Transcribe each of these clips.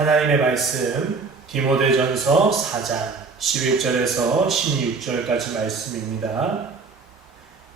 하나님의 말씀 디모데전서 4장 11절에서 16절까지 말씀입니다.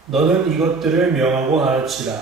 너는 이것들을 명하고 가르치라.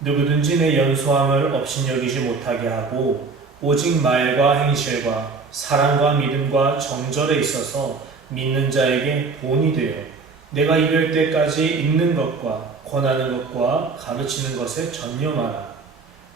누구든지 내 연소함을 업신여기지 못하게 하고 오직 말과 행실과 사랑과 믿음과 정절에 있어서 믿는 자에게 본이 되어 내가 이럴 때까지 읽는 것과 권하는 것과 가르치는 것에 전념하라.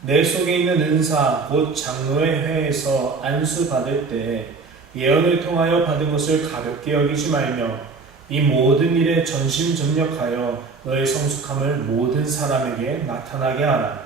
내 속에 있는 은사 곧 장로의 회에서 안수 받을 때 예언을 통하여 받은 것을 가볍게 여기지 말며 이 모든 일에 전심전력하여 너의 성숙함을 모든 사람에게 나타나게 하라.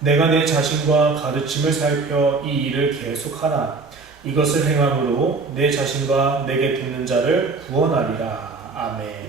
내가 내 자신과 가르침을 살펴 이 일을 계속하라. 이것을 행함으로 내 자신과 내게 듣는 자를 구원하리라. 아멘.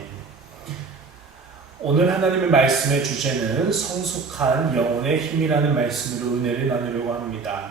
오늘 하나님의 말씀의 주제는 성숙한 영혼의 힘이라는 말씀으로 은혜를 나누려고 합니다.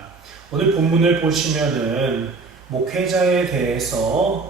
오늘 본문을 보시면은 목회자에 대해서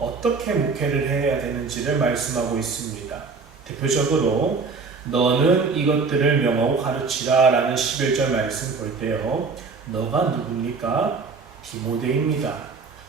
어떻게 목회를 해야 되는지를 말씀하고 있습니다. 대표적으로 너는 이것들을 명하고 가르치라 라는 11절 말씀 볼 때요. 너가 누굽니까? 디모데입니다.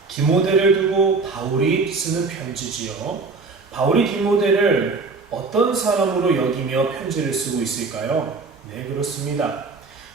디모데를 두고 바울이 쓰는 편지지요. 바울이 디모데를 어떤 사람으로 여기며 편지를 쓰고 있을까요? 네, 그렇습니다.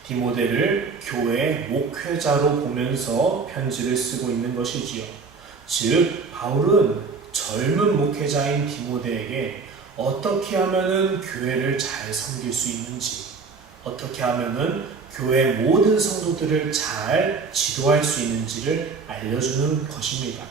디모데를 교회 목회자로 보면서 편지를 쓰고 있는 것이지요. 즉, 바울은 젊은 목회자인 디모데에게 어떻게 하면은 교회를 잘 섬길 수 있는지, 어떻게 하면은 교회 모든 성도들을 잘 지도할 수 있는지를 알려주는 것입니다.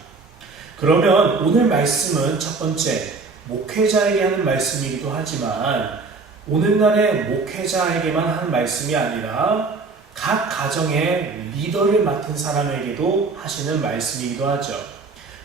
그러면 오늘 말씀은 첫 번째, 목회자에게 하는 말씀이기도 하지만 오늘날의 목회자에게만 하는 말씀이 아니라 각 가정의 리더를 맡은 사람에게도 하시는 말씀이기도 하죠.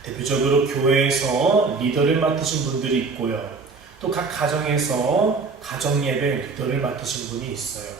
대표적으로 교회에서 리더를 맡으신 분들이 있고요. 또 각 가정에서 가정예배 리더를 맡으신 분이 있어요.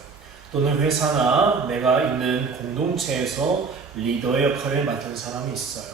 또는 회사나 내가 있는 공동체에서 리더의 역할을 맡은 사람이 있어요.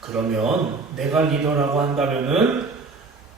그러면 내가 리더라고 한다면은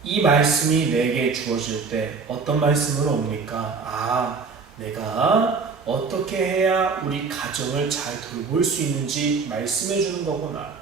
이 말씀이 내게 주어질 때 어떤 말씀으로 옵니까? 내가 어떻게 해야 우리 가정을 잘 돌볼 수 있는지 말씀해 주는 거구나.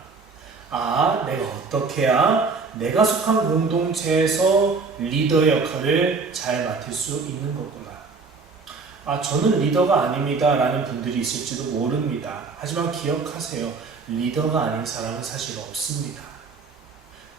내가 어떻게 해야 내가 속한 공동체에서 리더의 역할을 잘 맡을 수 있는 거구나. 저는 리더가 아닙니다 라는 분들이 있을지도 모릅니다. 하지만 기억하세요. 리더가 아닌 사람은 사실 없습니다.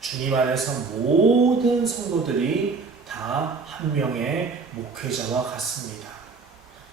주님 안에서 모든 성도들이 다 한 명의 목회자와 같습니다.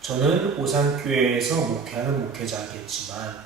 저는 오산교회에서 목회하는 목회자겠지만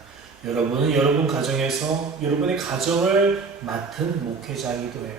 여러분은 여러분 가정에서 여러분의 가정을 맡은 목회자이기도 해요.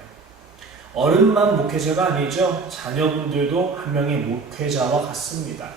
어른만 목회자가 아니죠. 자녀분들도 한 명의 목회자와 같습니다.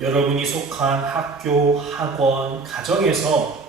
여러분이 속한 학교, 학원, 가정에서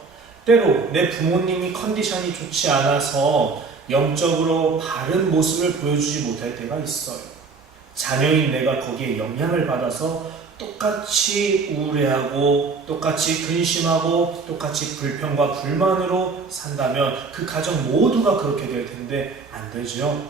때로 내 부모님이 컨디션이 좋지 않아서 영적으로 바른 모습을 보여주지 못할 때가 있어요. 자녀인 내가 거기에 영향을 받아서 똑같이 우울해하고 똑같이 근심하고 똑같이 불평과 불만으로 산다면 그 가정 모두가 그렇게 될 텐데 안 되죠.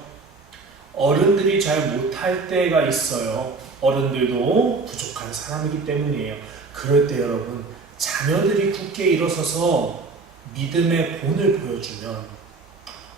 어른들이 잘 못할 때가 있어요. 어른들도 부족한 사람이기 때문이에요. 그럴 때 여러분, 자녀들이 굳게 일어서서 믿음의 본을 보여주면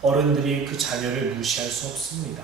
어른들이 그 자녀를 무시할 수 없습니다.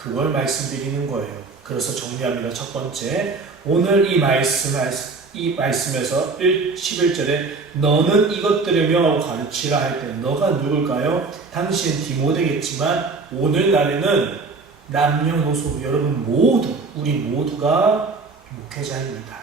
그걸 말씀드리는 거예요. 그래서 정리합니다. 첫 번째, 오늘 이 말씀에서 11절에 너는 이것들을 명하고 가르치라 할 때 너가 누굴까요? 당신 디모데겠지만 오늘날에는 남녀노소 여러분 모두 우리 모두가 목회자입니다.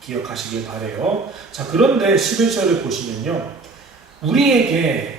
기억하시길 바라요. 자, 그런데 11절을 보시면요. 우리에게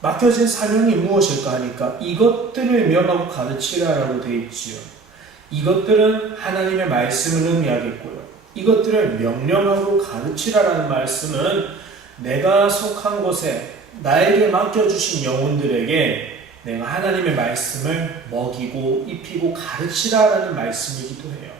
맡겨진 사명이 무엇일까 하니까 이것들을 명하고 가르치라라고 되어 있지요. 이것들은 하나님의 말씀을 의미하겠고요. 이것들을 명령하고 가르치라라는 말씀은 내가 속한 곳에 나에게 맡겨주신 영혼들에게 내가 하나님의 말씀을 먹이고 입히고 가르치라라는 말씀이기도 해요.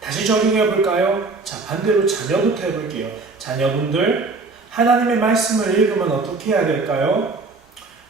다시 적용해 볼까요? 자, 반대로 자녀부터 해볼게요. 자녀분들, 하나님의 말씀을 읽으면 어떻게 해야 될까요?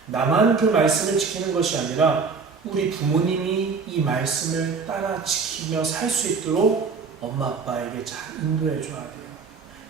나만 그 말씀을 지키는 것이 아니라 우리 부모님이 이 말씀을 따라 지키며 살 수 있도록 엄마 아빠에게 잘 인도해 줘야 돼요.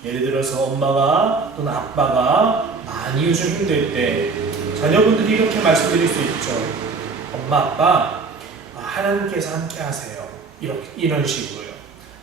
예를 들어서 엄마가 또는 아빠가 많이 요즘 힘들 때 자녀분들이 이렇게 말씀드릴 수 있죠. 엄마, 아빠, 하나님께서 함께 하세요. 이런 식으로요.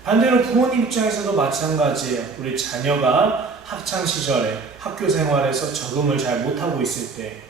반대로 부모님 입장에서도 마찬가지예요. 우리 자녀가 학창시절에 학교 생활에서 적응을 잘 못하고 있을 때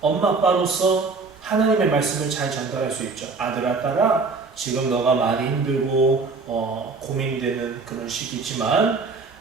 엄마, 아빠로서 하나님의 말씀을 잘 전달할 수 있죠. 아들아, 딸아, 지금 너가 많이 힘들고 고민되는 그런 시기지만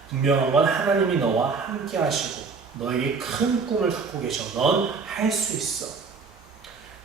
분명한 건 하나님이 너와 함께 하시고 너에게 큰 꿈을 갖고 계셔. 넌 할 수 있어.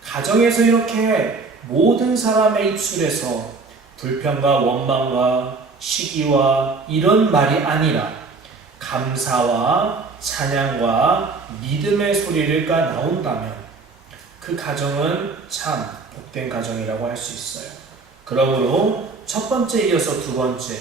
가정에서 이렇게 모든 사람의 입술에서 불평과 원망과 시기와 이런 말이 아니라 감사와 찬양과 믿음의 소리가 나온다면 그 가정은 참 복된 가정이라고 할 수 있어요. 그러므로 첫 번째 이어서 두 번째,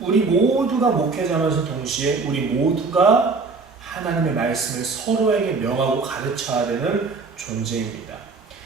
우리 모두가 목회자면서 동시에 우리 모두가 하나님의 말씀을 서로에게 명하고 가르쳐야 되는 존재입니다.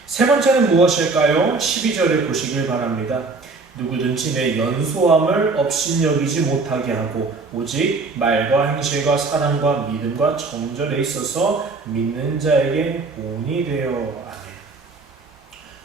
세 번째는 무엇일까요? 12절을 보시길 바랍니다. 누구든지 내 연소함을 업신여기지 못하게 하고 오직 말과 행실과 사랑과 믿음과 정절에 있어서 믿는 자에게 본이 되어. 아멘.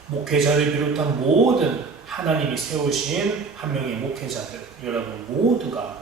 목회자를 비롯한 모든 하나님이 세우신 한 명의 목회자들, 여러분 모두가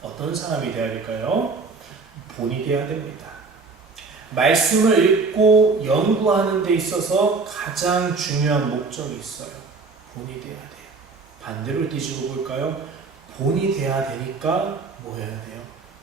어떤 사람이 되어야 될까요? 본이 되어야 됩니다. 말씀을 읽고 연구하는 데 있어서 가장 중요한 목적이 있어요. 본이 되어야 돼요. 반대로 뒤집어 볼까요? 본이 돼야 되니까 뭐 해야 돼요?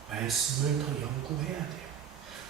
말씀을 더 연구해야 돼요.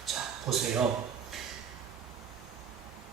자, 보세요.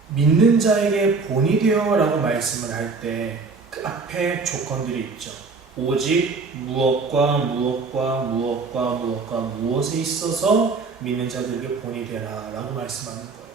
믿는 자에게 본이 되어 라고 말씀을 할 때 그 앞에 조건들이 있죠. 오직 무엇과 무엇과 무엇과 무엇과 무엇에 있어서 믿는 자들에게 본이 되라 라고 말씀하는 거예요.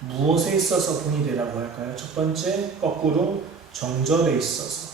무엇에 있어서 본이 되라고 할까요? 첫 번째, 거꾸로 정절에 있어서.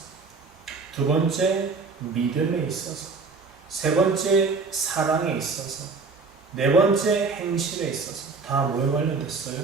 두 번째, 믿음에 있어서. 세 번째, 사랑에 있어서. 네 번째, 행실에 있어서. 다 뭐에 관련됐어요?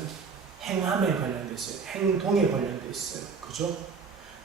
행함에 관련됐어요. 행동에 관련돼 있어요. 그죠?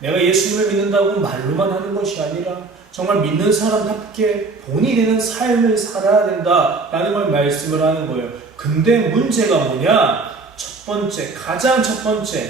내가 예수님을 믿는다고 말로만 하는 것이 아니라 정말 믿는 사람답게 본이 되는 삶을 살아야 된다라는 걸 말씀을 하는 거예요. 근데 문제가 뭐냐? 첫 번째, 가장 첫 번째,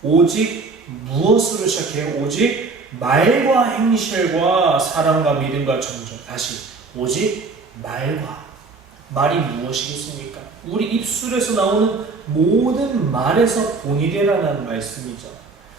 오직 무엇으로 시작해요? 오직 말과 행실과 사랑과 믿음과 정절. 다시, 오직 말이 무엇이겠습니까? 우리 입술에서 나오는 모든 말에서 본이 되라는 말씀이죠.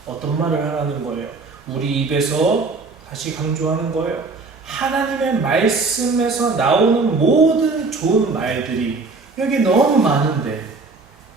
어떤 말을 하라는 거예요? 우리 입에서, 다시 강조하는 거예요, 하나님의 말씀에서 나오는 모든 좋은 말들이 여기 너무 많은데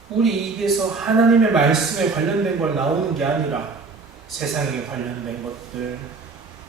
우리 입에서 하나님의 말씀에 관련된 걸 나오는 게 아니라 세상에 관련된 것들,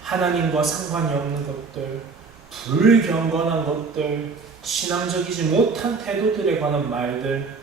하나님과 상관이 없는 것들, 불경건한 것들, 신앙적이지 못한 태도들에 관한 말들,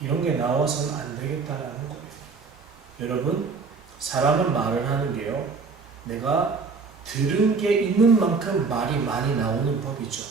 이런 게 나와서는 안 되겠다라는 거예요. 여러분, 사람은 말을 하는 게요, 내가 들은 게 있는 만큼 말이 많이 나오는 법이죠.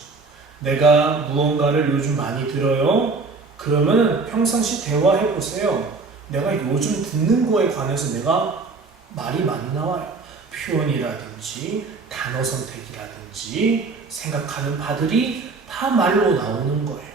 내가 무언가를 요즘 많이 들어요? 그러면 평상시 대화해 보세요. 내가 요즘 듣는 거에 관해서 내가 말이 많이 나와요. 표현이라든지 단어 선택이라든지 생각하는 바들이 다 말로 나오는 거예요.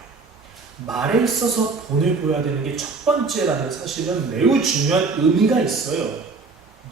말에 있어서 본을 보여야 되는 게 첫 번째라는 사실은 매우 중요한 의미가 있어요.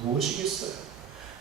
무엇이겠어요?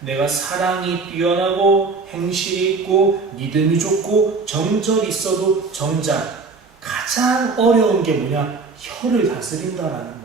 내가 사랑이 뛰어나고 행실이 있고 믿음이 좋고 정절이 있어도 정작 가장 어려운 게 뭐냐? 혀를 다스린다라는 거예요.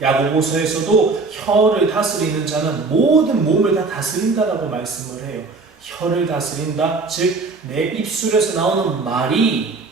야고보서에서도 혀를 다스리는 자는 모든 몸을 다 다스린다라고 말씀을 해요. 혀를 다스린다, 즉 내 입술에서 나오는 말이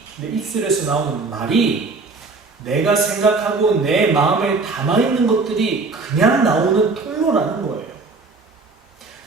내가 생각하고 내 마음에 담아있는 것들이 그냥 나오는 통로라는 거예요.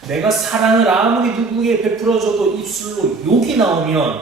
내가 사랑을 아무리 누구에게 베풀어줘도 입술로 욕이 나오면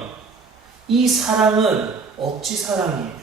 이 사랑은 억지 사랑이에요.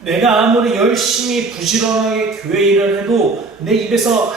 내가 아무리 열심히 부지런하게 교회 일을 해도 내 입에서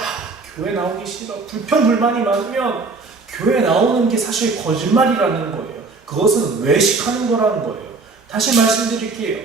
교회 나오기 싫어, 불평불만이 많으면 교회 나오는 게 사실 거짓말이라는 거예요. 그것은 외식하는 거라는 거예요. 다시 말씀드릴게요.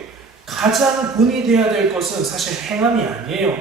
가장 본이 되어야 될 것은 사실 행함이 아니에요.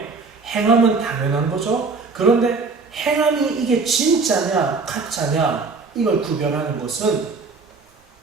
행함은 당연한 거죠. 그런데 행함이 이게 진짜냐 가짜냐 이걸 구별하는 것은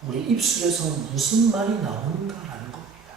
우리 입술에서 무슨 말이 나오는가라는 겁니다.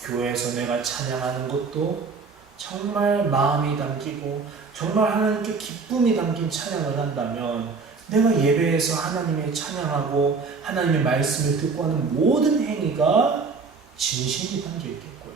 교회에서 내가 찬양하는 것도 정말 마음이 담기고 정말 하나님께 기쁨이 담긴 찬양을 한다면 내가 예배에서 하나님의 찬양하고 하나님의 말씀을 듣고 하는 모든 행위가 진심이 담겨 있겠고요.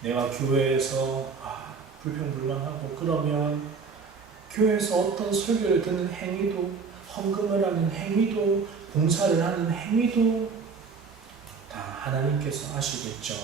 내가 교회에서 불평불만하고 그러면 교회에서 어떤 설교를 듣는 행위도, 헌금을 하는 행위도, 봉사를 하는 행위도 다 하나님께서 아시겠죠.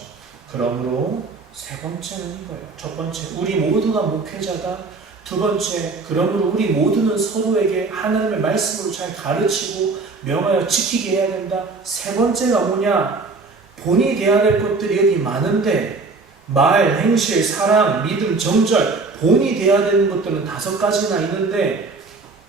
그러므로 세 번째는 이거예요. 첫 번째, 우리 모두가 목회자다. 두 번째, 그러므로 우리 모두는 서로에게 하나님의 말씀으로 잘 가르치고 명하여 지키게 해야 된다. 세 번째가 뭐냐? 본이 돼야 될 것들이 여기 많은데 말, 행실, 사랑, 믿음, 정절, 본이 돼야 되는 것들은 5가지나 있는데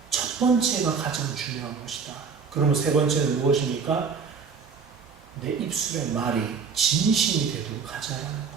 첫 번째가 가장 중요한 것이다. 그러면 세 번째는 무엇입니까? 내 입술의 말이 진심이 되도록 하자라는 거예요.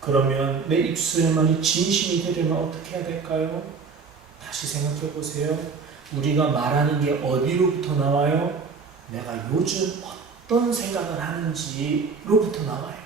그러면 내 입술의 말이 진심이 되려면 어떻게 해야 될까요? 다시 생각해 보세요. 우리가 말하는 게 어디로부터 나와요? 내가 요즘 어떤 생각을 하는지로부터 나와요.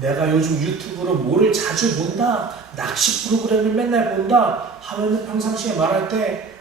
내가 요즘 유튜브로 뭐를 자주 본다, 낚시 프로그램을 맨날 본다 하면은 평상시에 말할 때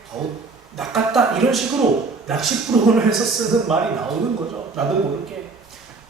낚았다 이런 식으로 낚시 프로그램에서 쓰는 말이 나오는 거죠. 나도 모르게.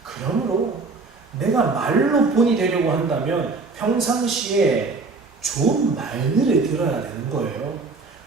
그러므로 내가 말로 본이 되려고 한다면 평상시에 좋은 말들을 들어야 되는 거예요.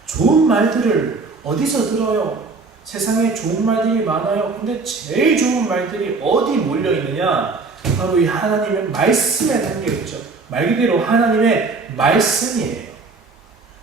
좋은 말들을 어디서 들어요? 세상에 좋은 말들이 많아요. 근데 제일 좋은 말들이 어디 몰려 있느냐? 바로 이 하나님의 말씀에 담겨 있죠. 말 그대로 하나님의 말씀이에요.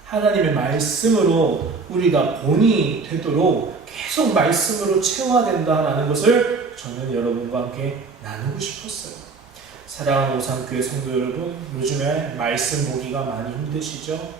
하나님의 말씀으로 우리가 본이 되도록 계속 말씀으로 채워야 된다라는 것을 저는 여러분과 함께 나누고 싶었어요. 사랑하는 오산교회 성도 여러분, 요즘에 말씀 보기가 많이 힘드시죠?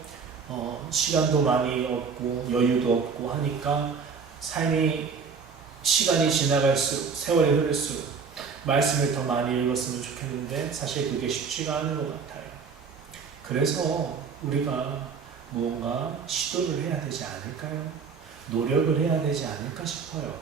시간도 많이 없고 여유도 없고 하니까 삶이 시간이 지나갈수록 세월이 흐를수록 말씀을 더 많이 읽었으면 좋겠는데 사실 그게 쉽지가 않은 것 같아요. 그래서 우리가 무언가 시도를 해야 되지 않을까요? 노력을 해야 되지 않을까 싶어요.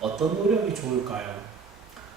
어떤 노력이 좋을까요?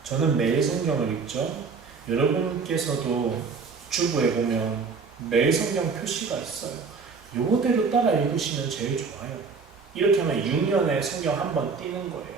저는 매일 성경을 읽죠. 여러분께서도 주부에 보면 매일 성경 표시가 있어요. 요거대로 따라 읽으시면 제일 좋아요. 이렇게 하면 6년에 성경 한 번 띄는 거예요.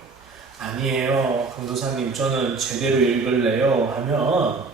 아니에요, 강도사님 저는 제대로 읽을래요 하면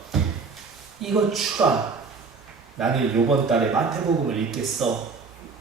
이거 추가, 나는 요번 달에 마태복음을 읽겠어,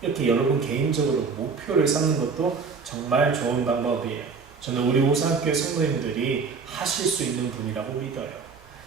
이렇게 여러분 개인적으로 목표를 쌓는 것도 정말 좋은 방법이에요. 저는 우리 오산교회 성도님들이 하실 수 있는 분이라고 믿어요.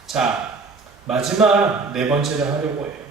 자, 마지막 네 번째를 하려고 해요.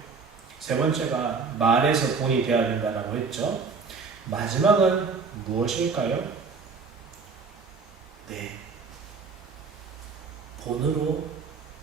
세 번째가 말에서 본이 되어야 된다고 했죠. 마지막은 무엇일까요? 네, 본으로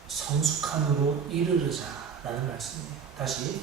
성숙함으로 이르르자라는 말씀이에요. 다시,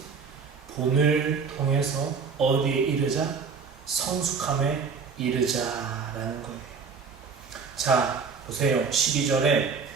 본을 통해서 어디에 이르자? 성숙함에 이르자라는 거예요. 자, 보세요. 12절에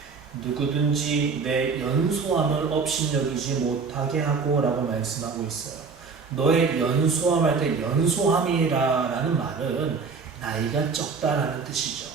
누구든지 내 연소함을 업신여기지 못하게 하고 라고 말씀하고 있어요. 너의 연소함 할 때 연소함이라는 말은 나이가 적다라는 뜻이죠.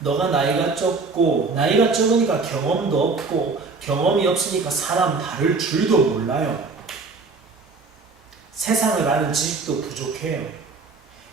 너가 나이가 적고, 나이가 적으니까 경험도 없고, 경험이 없으니까 사람 다룰 줄도 몰라요. 세상을 아는 지식도 부족해요.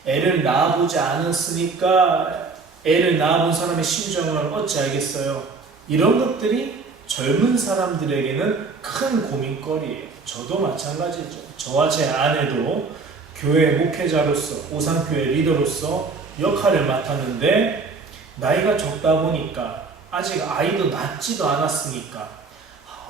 애를 낳아보지 않았으니까 애를 낳아본 사람의 심정을 어찌 알겠어요. 이런 것들이 젊은 사람들에게는 큰 고민거리예요. 저도 마찬가지죠. 저와 제 아내도 교회 목회자로서, 오산교회 리더로서 역할을 맡았는데 나이가 적다 보니까 아직 아이도 낳지도 않았으니까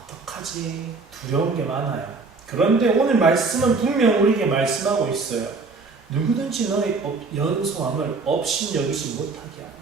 어떡하지? 두려운 게 많아요. 그런데 오늘 말씀은 분명 우리에게 말씀하고 있어요. 누구든지 너의 연소함을 업신여기지 못하게 하라.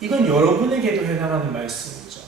이건 여러분에게도 해당하는 말씀이죠.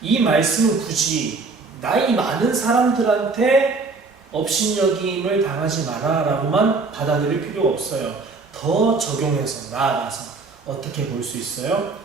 이 말씀은 굳이 나이 많은 사람들한테 업신여김을 당하지 마라 라고만 받아들일 필요가 없어요. 더 적용해서 나아가서 어떻게 볼 수 있어요?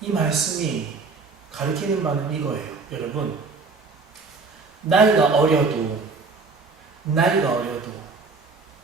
이 말씀이 가르치는 바는 이거예요. 여러분, 나이가 어려도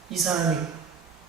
이 사람이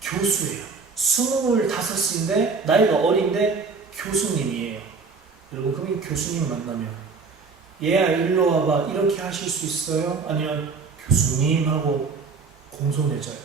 교수예요. 25인데 나이가 어린데 교수님이에요. 여러분 그럼 교수님 만나면 얘야 일로 와봐 이렇게 하실 수 있어요? 아니면 교수님 하고 공손해져요?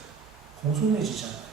공손해지잖아요.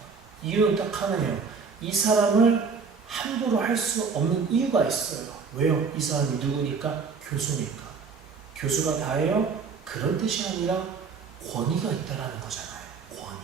이유는 딱 하나예요. 이 사람을 함부로 할 수 없는 이유가 있어요. 왜요? 이 사람이 누구니까? 교수니까. 교수가 다예요? 그런 뜻이 아니라 권위가 있다라는 거잖아요. 권위.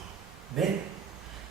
네?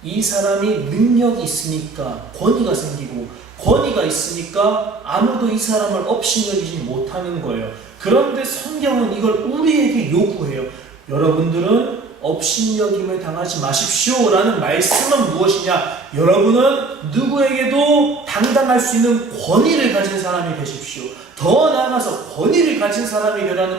이 사람이 능력이 있으니까 권위가 생기고 권위가 있으니까 아무도 이 사람을 업신여기지 못하는 거예요. 그런데 성경은 이걸 우리에게 요구해요. 여러분들은 업신여김을 당하지 마십시오 라는 말씀은 무엇이냐? 여러분은 누구에게도 당당할 수 있는 권위를 가진 사람이 되십시오. 더 나아가서 권위를 가진 사람이 되라는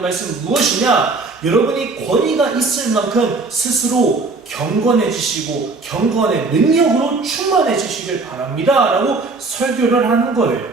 말씀은 무엇이냐? 여러분이 권위가 있을 만큼 스스로 경건해지시고 경건의 능력으로 충만해지시길 바랍니다 라고 설교를 하는 거예요.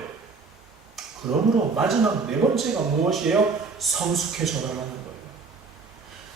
그러므로 마지막 네 번째가 무엇이에요? 성숙해져라는 거예요.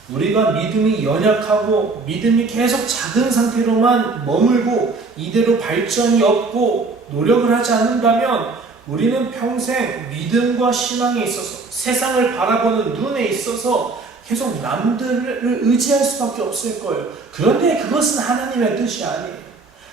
우리가 믿음이 연약하고 믿음이 계속 작은 상태로만 머물고 이대로 발전이 없고 노력을 하지 않는다면 우리는 평생 믿음과 신앙에 있어서 세상을 바라보는 눈에 있어서 계속 남들을 의지할 수밖에 없을 거예요. 그런데 그것은 하나님의 뜻이 아니에요.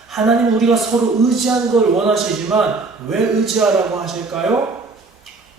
하나님 우리가 서로 의지하는 걸 원하시지만 왜 의지하라고 하실까요?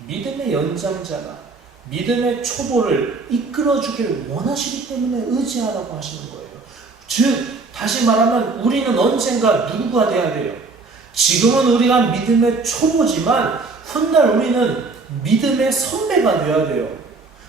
믿음의 연장자가 믿음의 초보를 이끌어주기를 원하시기 때문에 의지하라고 하시는 거예요. 즉 다시 말하면 우리는 언젠가 누구가 돼야 돼요? 지금은 우리가 믿음의 초보지만 훗날 우리는 믿음의 선배가 되어야 돼요.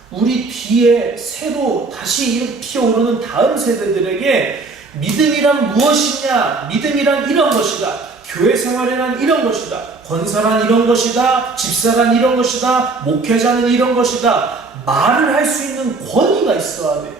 우리 뒤에 새로 다시 피어오르는 다음 세대들에게 믿음이란 무엇이냐? 믿음이란 이런 것이다. 교회 생활이란 이런 것이다. 권사란 이런 것이다. 집사란 이런 것이다. 목회자는 이런 것이다. 말을 할 수 있는 권위가 있어야 돼요.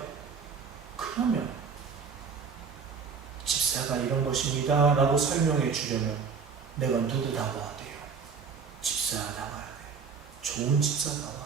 그러면 집사가 이런 것입니다 라고 설명해 주려면 내가 누구다워야 돼요? 집사다워야 돼요. 좋은 집사다워야 돼요.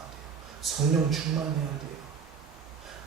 성령 충만해야 돼요.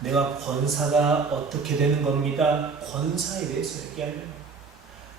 내가 권사가 어떻게 되는 겁니다. 권사에 대해서 얘기하려면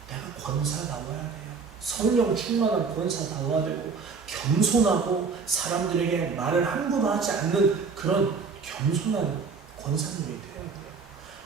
내가 권사다워야 돼요. 성령 충만한 권사다워야 되고 겸손하고 사람들에게 말을 함부로 하지 않는 그런 겸손한 권사님이 되어야 돼요.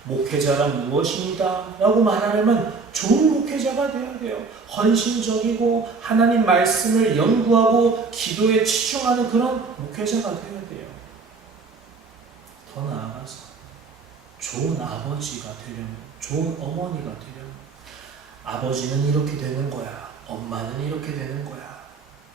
목회자란 무엇입니다 라고 말하려면 좋은 목회자가 되어야 돼요. 헌신적이고 하나님 말씀을 연구하고 기도에 치중하는 그런 목회자가 되어야 돼요. 더 나아가서 좋은 아버지가 되려면, 좋은 어머니가 되려면 아버지는 이렇게 되는 거야, 엄마는 이렇게 되는 거야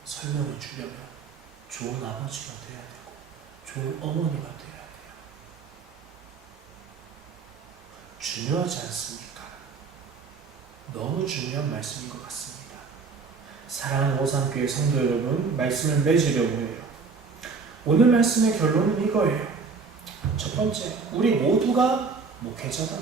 설명해 주려면 좋은 아버지가 돼야 되고 좋은 어머니가 돼야 돼요. 중요하지 않습니까? 너무 중요한 말씀인 것 같습니다. 사랑하는 오산교회 성도 여러분, 말씀을 맺으려고 해요. 오늘 말씀의 결론은 이거예요. 첫 번째, 우리 모두가 목회자다.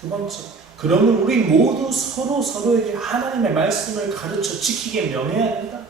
두 번째, 그러면 우리 모두 서로에게 하나님의 말씀을 가르쳐 지키게 명해야 된다.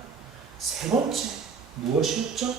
세 번째, 무엇이었죠?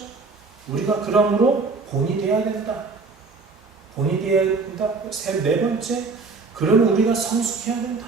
우리가 그러므로 본이 되어야 된다. 본이 되어야 된다. 네 번째, 그러면 우리가 성숙해야 된다.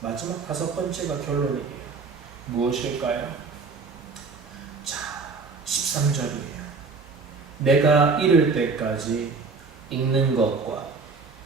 마지막 다섯 번째가 결론이에요. 무엇일까요? 자, 13절이에요. 내가 이를 때까지 읽는 것과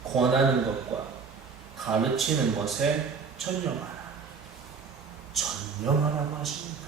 권하는 것과 가르치는 것에 전념하라. 전념하라고 하십니다.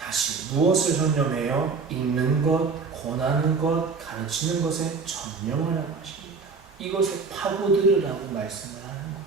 다시 무엇을 전념해요? 읽는 것, 권하는 것, 가르치는 것에 전념하라고 하십니다. 이것을 파고들으라고 말씀을 하는 거예요.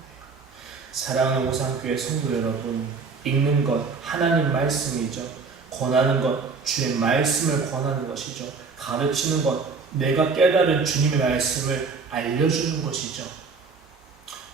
사랑하는 오산교회 성도 여러분, 읽는 것, 하나님 말씀이죠. 권하는 것, 주의 말씀을 권하는 것이죠. 가르치는 것, 내가 깨달은 주님의 말씀을 알려주는 것이죠.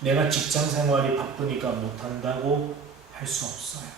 내가 직장 생활이 바쁘니까 못한다고 할 수 없어요.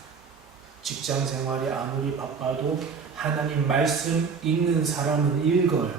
직장 생활이 아무리 바빠도 하나님 말씀 읽는 사람은 읽어요.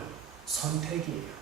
선택이에요.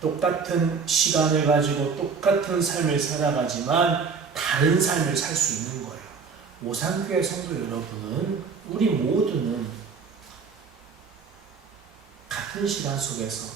똑같은 시간을 가지고 똑같은 삶을 살아가지만 다른 삶을 살 수 있는 거예요. 오산교회 성도 여러분은, 우리 모두는 같은 시간 속에서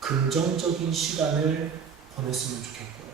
긍정적인 시간을 보냈으면 좋겠고요.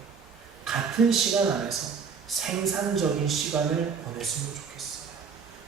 같은 시간 안에서 생산적인 시간을 보냈으면 좋겠어요.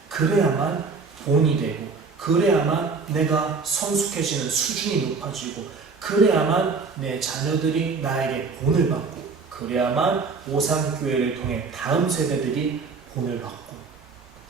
그래야만 본이 되고, 그래야만 내가 성숙해지는 수준이 높아지고, 그래야만 내 자녀들이 나에게 본을 받고, 그래야만 오산교회를 통해 다음 세대들이 본을 받고,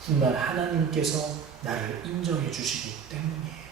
훗날 하나님께서 나를 인정해 주시기 때문이에요.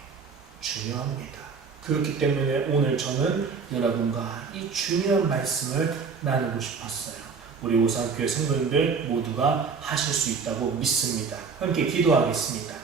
중요합니다. 그렇기 때문에 오늘 저는 여러분과 이 중요한 말씀을 나누고 싶었어요. 우리 오산교회 성도님들 모두가 하실 수 있다고 믿습니다. 함께 기도하겠습니다.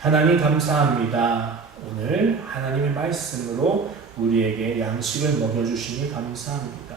하나님 감사합니다. 오늘 하나님의 말씀으로 우리에게 양식을 먹여주시니 감사합니다.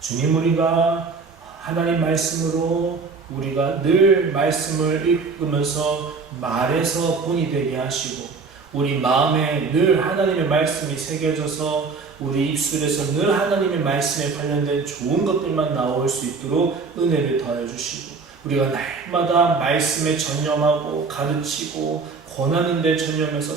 주님, 우리가 하나님 말씀으로 우리가 늘 말씀을 읽으면서 말에서 본이 되게 하시고, 우리 마음에 늘 하나님의 말씀이 새겨져서 우리 입술에서 늘 하나님의 말씀에 관련된 좋은 것들만 나올 수 있도록 은혜를 더해 주시고, 우리가 날마다 말씀에 전념하고 가르치고 권하는 데 전념해서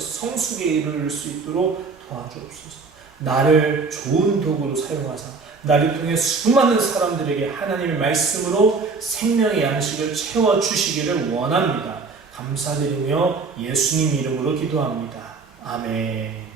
성숙에 이르를 수 있도록 도와주옵소서. 나를 좋은 도구로 사용하사 나를 통해 수많은 사람들에게 하나님의 말씀으로 생명의 양식을 채워주시기를 원합니다. 감사드리며 예수님 이름으로 기도합니다. 아멘.